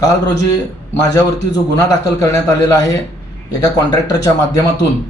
काल रोजी माझ्यावरती जो गुन्हा दाखल करण्यात आलेला आहे एका कॉन्ट्रॅक्टरच्या माध्यमातून,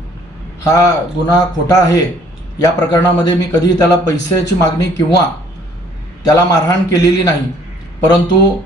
हा गुन्हा खोटा आहे। या प्रकरणामध्ये मी कधी त्याला पैशाची मागणी किंवा त्याला मारहाण केलेली नाही, परंतु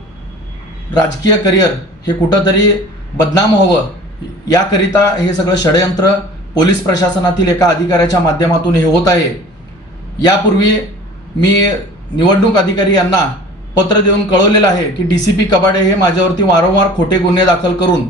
राजकीय करिअर हे कुठंतरी बदनाम व्हावं याकरिता हे सगळं षडयंत्र पोलीस प्रशासनातील एका अधिकाऱ्याच्या माध्यमातून हे होत आहे। यापूर्वी मी निवडणूक अधिकारी यांना पत्र देऊन कळवलेलं आहे की DCP कबाडे हे माझ्यावरती वारंवार खोटे गुन्हे दाखल करून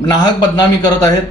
नाहक बदनामी करत आहेत।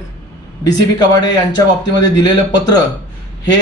DCP कबाडे यांच्या बाबतीमध्ये दिलेलं पत्र हे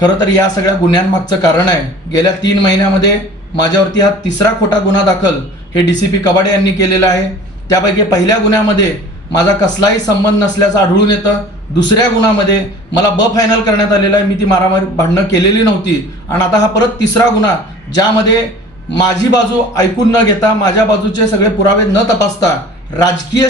खरं तर या सगळ्या गुन्ह्यांमागचं कारण आहे। गेल्या 3 महिन्यामध्ये माझ्यावरती हा तिसरा खोटा गुन्हा दाखल हे DCP कबाडे यांनी केलेला आहे। त्यापैकी पहिल्या गुन्ह्यामध्ये माझा कसलाही संबंध नसल्याचं आढळून येतं। दुसऱ्या गुन्ह्यामध्ये मला फायनल करण्यात आलेला आहे, मी ती मारामारी भांडणं केलेली नव्हती। आणि आता हा परत तिसरा गुन्हा ज्यामध्ये माझी बाजू ऐकून न घेता, माझ्या बाजूचे सगळे पुरावे न तपासता राजकीय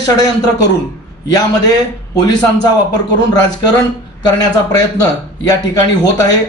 षडयंत्र करून यामध्ये पोलिसांचा वापर करून राजकारण करण्याचा प्रयत्न या ठिकाणी होत आहे।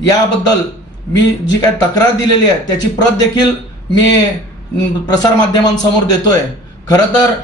याबद्दल मी जी काय तक्रार दिलेली आहे त्याची प्रत देखील मी प्रसारमाध्यमांसमोर देतोय। खरं तर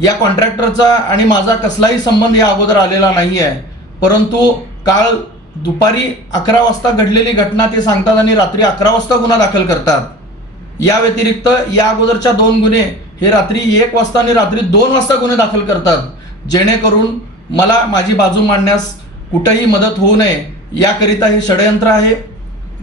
या कॉन्ट्रॅक्टरचा आणि माझा कसलाही संबंध या अगोदर आलेला नाही आहे, परंतु काल दुपारी 11 वाजता घडलेली घटना ते सांगतात आणि रात्री 11 वाजता गुन्हा दाखल करतात। या व्यतिरिक्त या अगोदरच्या 2 गुन्हे हे रात्री 1 वाजता आणि रात्री 2 वाजता गुन्हे दाखल करतात, जेणेकरून मला माझी बाजू मांडण्यास कुठेही मदत होऊ नये याकरिता हे षडयंत्र आहे।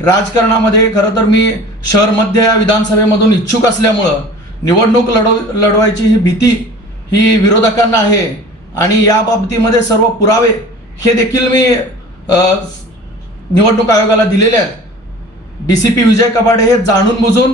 राजकारणामध्ये खरं तर मी शहर मध्य या विधानसभेमधून इच्छुक असल्यामुळं निवडणूक लढवायची ही भीती ही विरोधकांना आहे आणि या बाबतीमध्ये सर्व पुरावे हे देखील मी निवडणूक आयोगाला दिलेले आहेत। DCP विजय कबाडे हे जाणून बुजून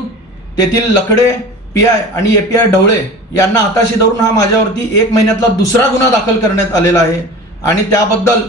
तेथील लकडे PI आणि API ढवळे यांना हाताशी धरून हा माझ्यावरती 1 महिन्यातला दुसरा गुन्हा दाखल करण्यात आलेला आहे आणि त्याबद्दल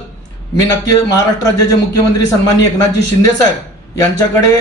मी नक्की महाराष्ट्र राज्याचे मुख्यमंत्री सन्माननीय एकनाथजी शिंदे साहेब यांच्याकडे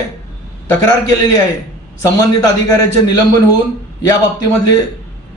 तक्रार केलेली आहे। संबंधित अधिकाऱ्याचे निलंबन होऊन या बाबतीमधले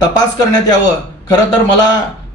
तपास करण्यात यावं। खरं तर मला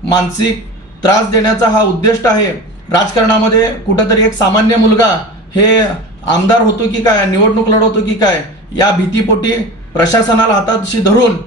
मानसिक त्रास देण्याचा हा उद्दिष्ट आहे। राजकारणामध्ये कुठंतरी एक सामान्य मुलगा हे आमदार होतो की काय, निवडणूक लढवतो की काय, या भीतीपोटी प्रशासनाला हाताशी धरून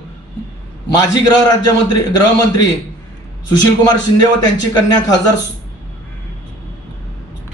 माजी गृहमंत्री सुशीलकुमार शिंदे व त्यांची कन्या खासदार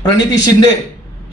प्रणिती शिंदे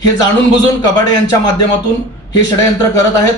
हे जाणून बुजून कबाडे यांच्या माध्यमातून हे षडयंत्र करत आहेत।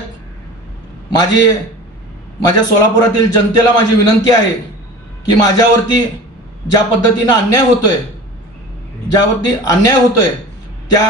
माझ्या सोलापुरातील जनतेला माझी विनंती आहे की माझ्यावरती ज्या पद्धतीनं अन्याय होतोय त्या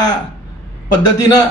पद्धतीनं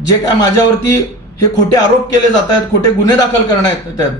जे काय माझ्यावरती हे खोटे आरोप केले जात आहेत, खोटे गुन्हे दाखल करण्यात येतात,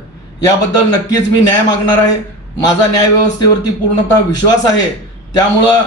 याबद्दल नक्कीच मी न्याय मागणार आहे। माझा न्यायव्यवस्थेवरती पूर्णतः विश्वास आहे, त्यामुळं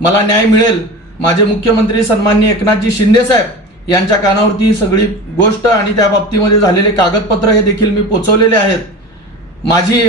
मला न्याय मिळेल। माझे मुख्यमंत्री सन्माननीय एकनाथजी शिंदे साहेब यांच्या कानावरती ही सगळी गोष्ट आणि त्या बाबतीमध्ये झालेले कागदपत्र हे देखील मी पोचवलेले आहेत। माझी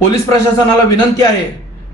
पोलीस प्रशासनाला विनंती आहे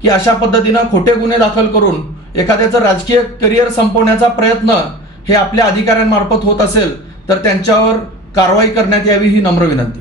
की अशा पद्धतीनं खोटे गुन्हे दाखल करून एखाद्याचं राजकीय करिअर संपवण्याचा प्रयत्न हे आपल्या अधिकाऱ्यांमार्फत होत असेल तर त्यांच्यावर कारवाई करण्यात यावी ही नम्र विनंती।